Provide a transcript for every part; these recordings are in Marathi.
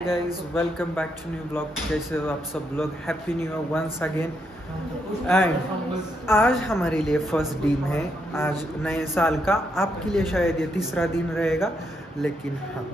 Guys welcome back to new blog. कैसे हो आप सब लोग? Happy new year once again. And आज हमारे लिए फर्स्ट दिन है, आज नए साल का। आपके लिए शायद ये तीसरा दिन रहेगा, लेकिन हाँ,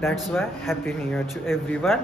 that's why happy new year to everyone.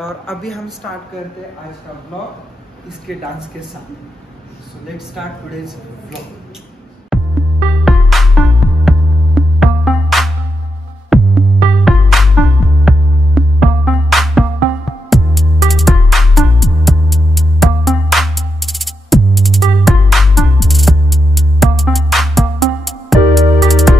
और अभी हम स्टार्ट करते हैं आज का ब्लॉग इसके डांस के साथ। So let's start today's blog.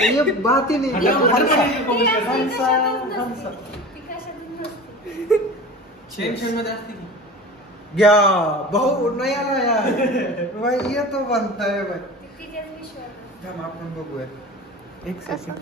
ये बात ही नहीं गया भाऊ नाही आला यार भाई, ये तो बनता है भाई। हम आपण बघूया एक सेकंड।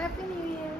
Happy new year.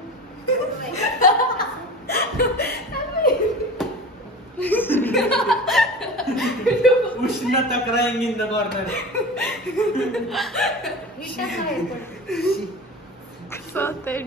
उष्णता crying in the corner.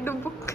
डुबुक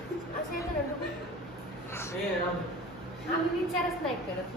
आम्ही विचारच नाही करत.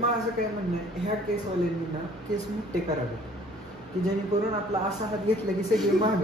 माझं काय म्हणणं आहे, ह्या केसवाल्यांनी ना केस मोठे करावे, की जेणेकरून आपला असा हात घेतला की सगळे माग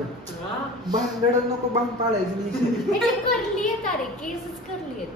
भांगड नको, भांग पाळायचं नाही। करली आहे तारे, केसच करली आहेत.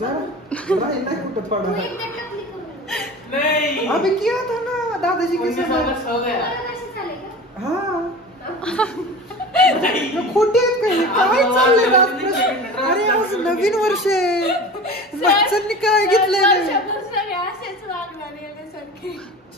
नहीं कुछ पड़ा है। नहीं अभी किया था ना दादाजी के साथ। हो गया। हाँ खोटे आहेत काही काय चाललंय रात्र? अरे आज नवीन वर्ष आहे, बच्चांनी काय घेतलंय?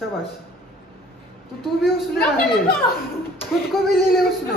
शाबाश, तू भी उसमें आ रही है, खुद को भी ले ले उसमें।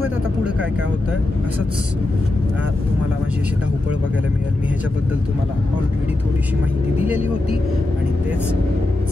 बघूयात आता पुढे काय काय होतं. असंच तुम्हाला माझी अशी धावपळ बघायला मिळेल. मी ह्याच्याबद्दल तुम्हाला ऑलरेडी थोडीशी माहिती दिलेली होती आणि तेच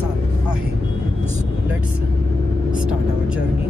चालू आहे. Let's start our journey.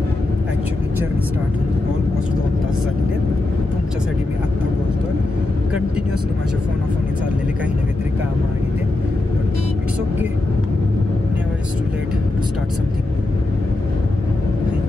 Actually journey start होऊन ऑलमोस्ट 2 तास झालेले आहेत. तुमच्यासाठी मी आत्ता बोलतो आहे. कंटिन्युअसली माझ्या फोनाफोनी चाललेले काही ना काहीतरी कामं आणि ते, but it's okay. Never is too late to start something.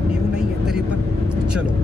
New नाही आहे तरी पण चलो.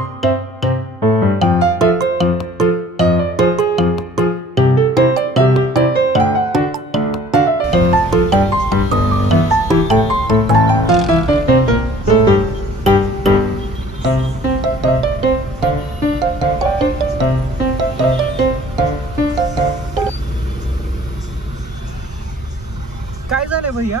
काय झालंय भैया?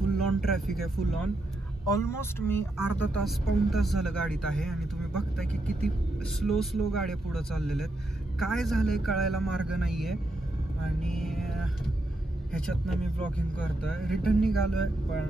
फुल ऑन ट्रॅफिक आहे, फुल ऑन. ऑलमोस्ट मी अर्धा तास पाऊण तास झालं गाडीत आहे आणि तुम्ही बघताय की किती स्लो गाड्या पुढं चाललेल्या आहेत. काय झालंय कळायला मार्ग नाही आहे आणि ह्याच्यातनं मी ब्लॉगिंग करतोय. रिटर्न निघालोय पण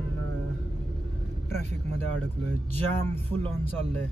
ट्रॅफिकमध्ये अडकलोय. जाम फुल ऑन चाललंय.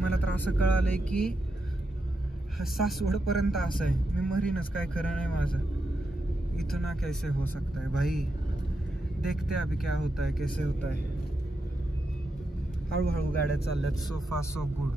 मला तर असं कळालंय की सासवडपर्यंत असं आहे. मी मरीनच, काय खरं नाही माझं. इतना कैसे हो सकता है भाई. देखते अभी क्या होता है, कैसे होता है. हळूहळू गाड्या चालल्यात. So fast so good.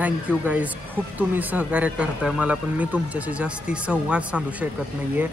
Thank you guys, खूप तुम्ही सहकार्य करताय मला, पण मी तुमच्याशी जास्ती संवाद साधू शकत नाही आहे.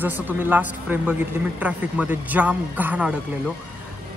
जसं तुम्ही लास्ट फ्रेम बघितली, मी ट्रॅफिकमध्ये जाम घाण अडकलेलो.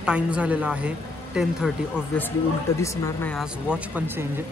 टाईम झालेला आहे 10:30. ऑब्व्हियसली उलटं दिसणार नाही आज, वॉच पण चेंज आहे.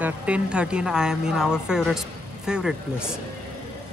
तर 10:30 I am in our favourite place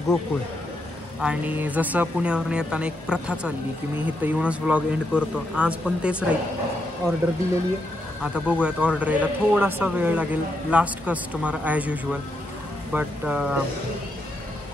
Gokul. आणि जसं पुण्यावरून येताना एक प्रथा चालली की मी इथं येऊनच व्लॉग एंड करतो, आज पण तेच राहील. ऑर्डर दिलेली आहे, आता बघूयात. ऑर्डर यायला थोडासा वेळ लागेल. Last customer as usual, but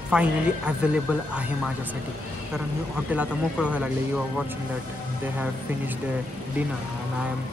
finally available आहे माझ्यासाठी. कारण मी हॉटेल आता मोकळं व्हायला लागले. You are watching that they have finish the dinner and I am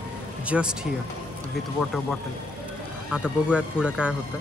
just here with water bottle. आता बघूयात पुढं काय होतं.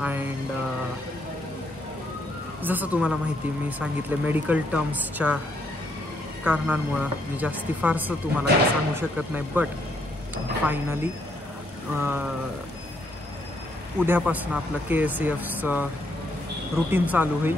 अँड जसं तुम्हाला माहिती, मी सांगितलं मेडिकल टर्म्सच्या कारणांमुळं मी जास्ती फारसं तुम्हाला काही सांगू शकत नाही. बट फायनली उद्यापासून आपलं KSEFचं रुटीन चालू होईल.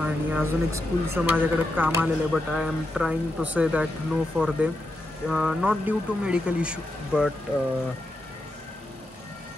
आणि अजून एक स्कूलचं माझ्याकडे काम आलेलं आहे, but I am trying to say that no for them, not due to medical issue but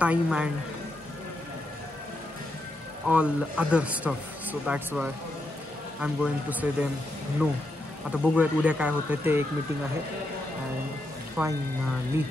time and all other stuff. So that's why I am going to say them no. आता बघूयात उद्या काय होतं. ते एक मीटिंग आहे. अँड फायनली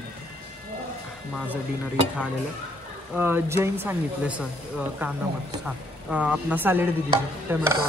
माझं डिनर इथं आलेलं आहे. जैन सांगितलं सर, कांदा मत. हां अपना सैलेड दे दीजिए, टमाटो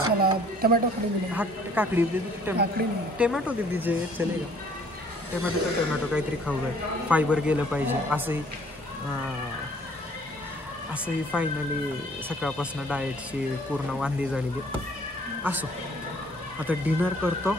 टमाटो खाली मिलेगा, हाँ काकड़ी दे दीजिए, काकड़ी नहीं. टोमॅटो दे दीजिए चलेगा. टोमॅटो काहीतरी खाऊ आहे, फायबर गेलं पाहिजे. असंही फायनली सकाळपासून डाएटची पूर्ण वांदी झालेली. असो आता डिनर करतो,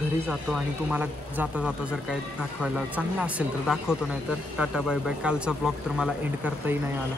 घरी जातो आणि तुम्हाला जाता जाता जर काय दाखवायला चांगलं असेल तर दाखवतो, नाही तर टाटा बाय बाय. कालचा ब्लॉग तर मला एंड करताही नाही आला.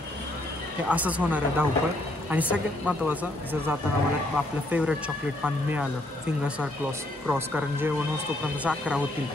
हे असंच होणार आहे धावपळ. आणि सगळ्यात महत्त्वाचं, जर जाताना मला आपलं फेवरेट चॉकलेट पान मिळालं, फिंगर्स आर क्रॉस, कारण जेवण होतोपर्यंत 11 होतील,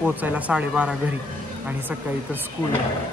पोचायला 12:30 घरी, आणि सकाळी तर स्कूल आहे.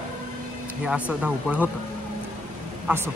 हे असं धावपळ होतं. असो,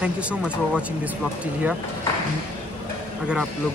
thank you so much for watching this blog till here. अगर आप लोग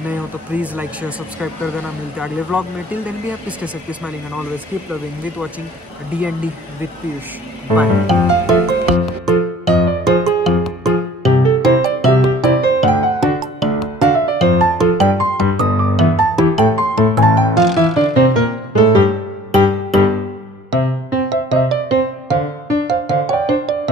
नए हो तो प्लीज़ लाइक शेयर सब्सक्राइब कर देना. मिलते हैं अगले व्लॉग में. Till then be happy, stay safe, smiling and always keep loving with watching D&D with Piyush. Bye.